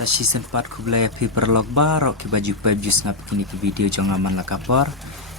Tashi sempat kublaya pi perlok barok ki baju pebjus ngap kini ki video jong aman lakapor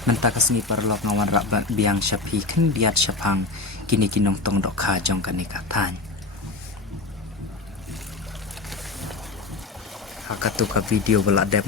mentak kesini perlok ngawan rak biang syapi ken diat syapang kini kinong tong dok ka jong kani katan hakatu ka video beladep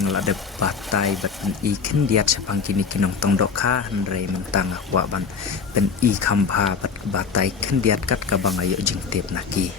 batai bat i ken diat syapang kini kinong tong dok ka hendrei mentang akwa ban pen i kambha bat batai ken diat kat ka bang ayo jing tip naki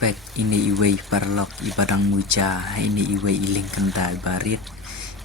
pet ini iwei perlok ibadang muja ini iwei iling kendai barit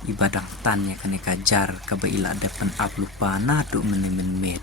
ibadang tan ya kene kajar kabaila depan lupa nadu menemen met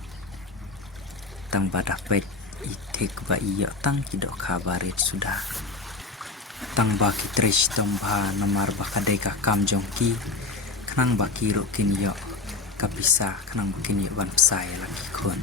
tang badak pet itek ba iya tang kidok kabarit sudah tang baki trish tomba namar bakadai ka kam jongki kenang baki rokin yo kapisa kenang bakin yo ban pesai lagi kon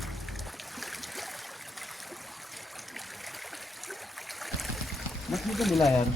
मछली तो मिला यार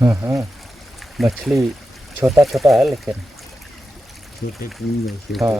हाँ हाँ मछली छोटा छोटा है लेकिन हाँ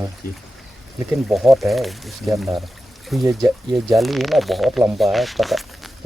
लेकिन बहुत है इसके अंदर तो ये जाली है ना बहुत लंबा है पता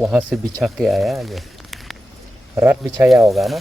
वहाँ से बिछा के आया ये रात बिछाया होगा ना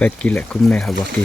baik gila kumne habaki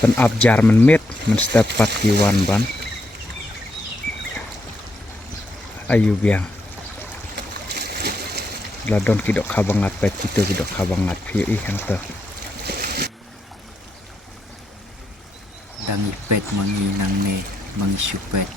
pen abjar menmet menstepat kiwan ban ayu biang ladon kidok kabangat pet itu kidok kabangat piu yang ter dangi pet mangi nangne mangi syupet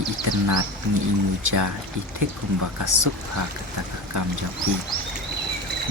ni ikenat ni imuja itek kumbaka subha ketaka kam joki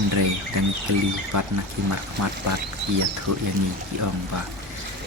ndre dangi keli pat naki markmat pat iya thu yangi iong ba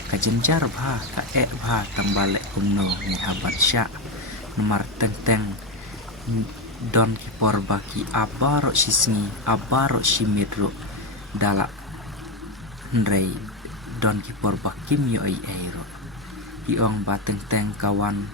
kajenjar bha ka bha tambale kumno ni habat sya nomor teng don kipor baki abaro sisni abaro simedro dala ndrei don kipor bakim yo ai aero iong bateng teng kawan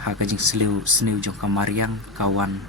hakajing sliu jong kamariang kawan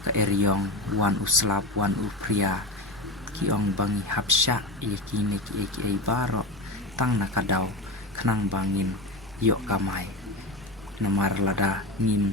ka eriong wan uslap wan upria kiong bangi hapsya yakine ki ai baro tang nakadau kenang bangin yo kamai namar lada ngin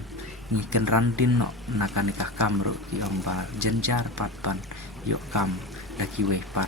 ngiken randin no nakanikah kamru ki omba jenjar patpan yuk kam daki we pat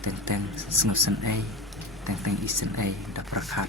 teng snusen teng isen da prakat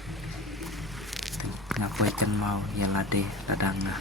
ngapoi kan mau ya lade ladanga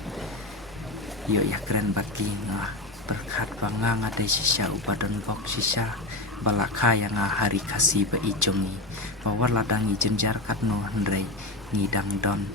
yuk ya keren baki ngah berkat banga ngade sisa ubadan bok sisa balaka yang hari kasih ba ijongi bawar ladangi jenjar katno hendrei ngidang don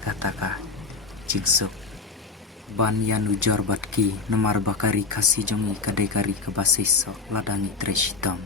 kataka jingsuk ban yanu jor batki nomar bakari kasih jongi kadai kari kebasiso ladangi treshitom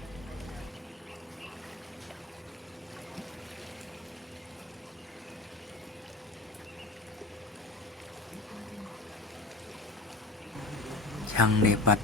yang nepat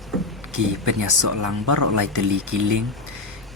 ki penyasok lang barok lai teli kiling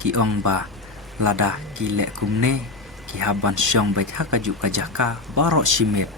ki ongba lada ki lek kumne ki haban syong bait hakaju kajaka barok shimet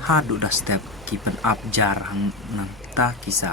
hadu da step kipen abjar hang nang ta kisa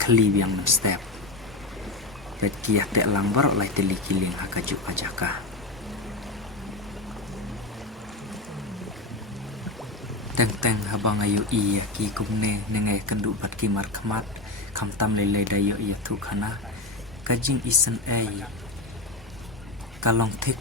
kli yang step bet kia te lang barok lai teli kiling hakaju kajaka teng habang ayu iya ki kumne nengai kendu bat ki mar khamat kham tam lele dayo iya thu khana kajing isen kalong thik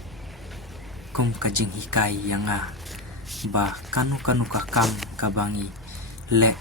kum kajing hikai yang ba kanu ka kam kabangi le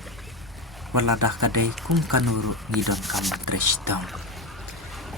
waladah kadai kum kanuru ngidon kam trestom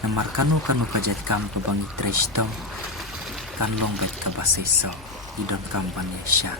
namar kanu kajat kam kabangi trestom kan long bet kabaseso ngidon kam banyesha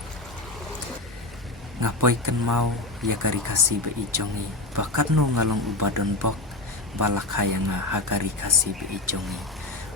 ngapoi kan mau ya kari kasih be ijongi bakat no ngalong ubadon bok balak hayang hakari kasih be ijongi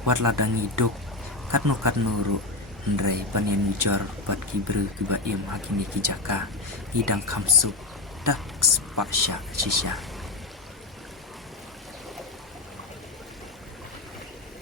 wat ladangi duk katno ru ndrei panien jor pat kibru kiba im hakini kijaka hidang kamsup dak spasya sisya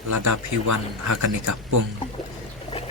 lada piwan hakani kapung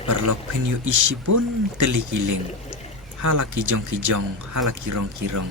perlok penyu isibun telikiling halaki jong kijong halaki rong kirong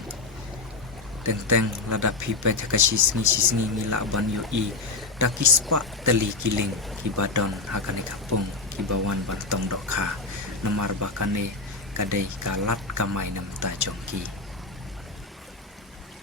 teng lada pipe takashi singi mila ban yo I daki spa teli kiling kibadon hakane kapung kibawan bantong dokha namar bakane kadai kalat kamai nam ta jongki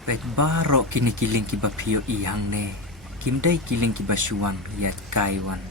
pet baro kini kiling kibapio I hang ne kimdai kiling kibasuan yat kaiwan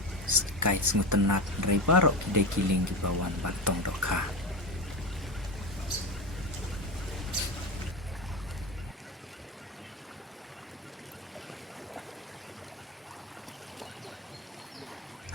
kai smutenat re baro kidai kiling kibawan bantong dokha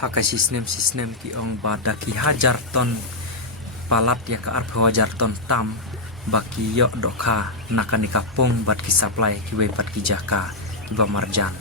haka sistem ki ong bada ki hajar ton palat ya ka arp hajar ton tam baki yok dokha nakani kapung bat ki supply ki we pat ki jaka ki ba marjan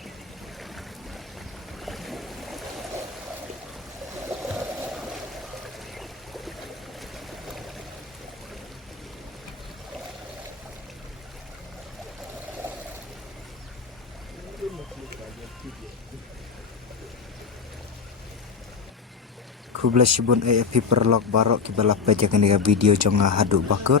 kubla sibun AFP perlok barok ki balap pajakan dengan video jonga haduk bakut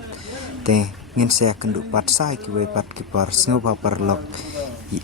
te ngin saya kenduk pat sai ki we pat ki par sngoba perlok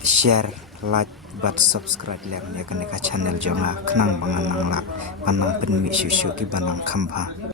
share like bat subscribe lem ya kan channel jonga kenang banganang lak panang penmi susu ki banang khampa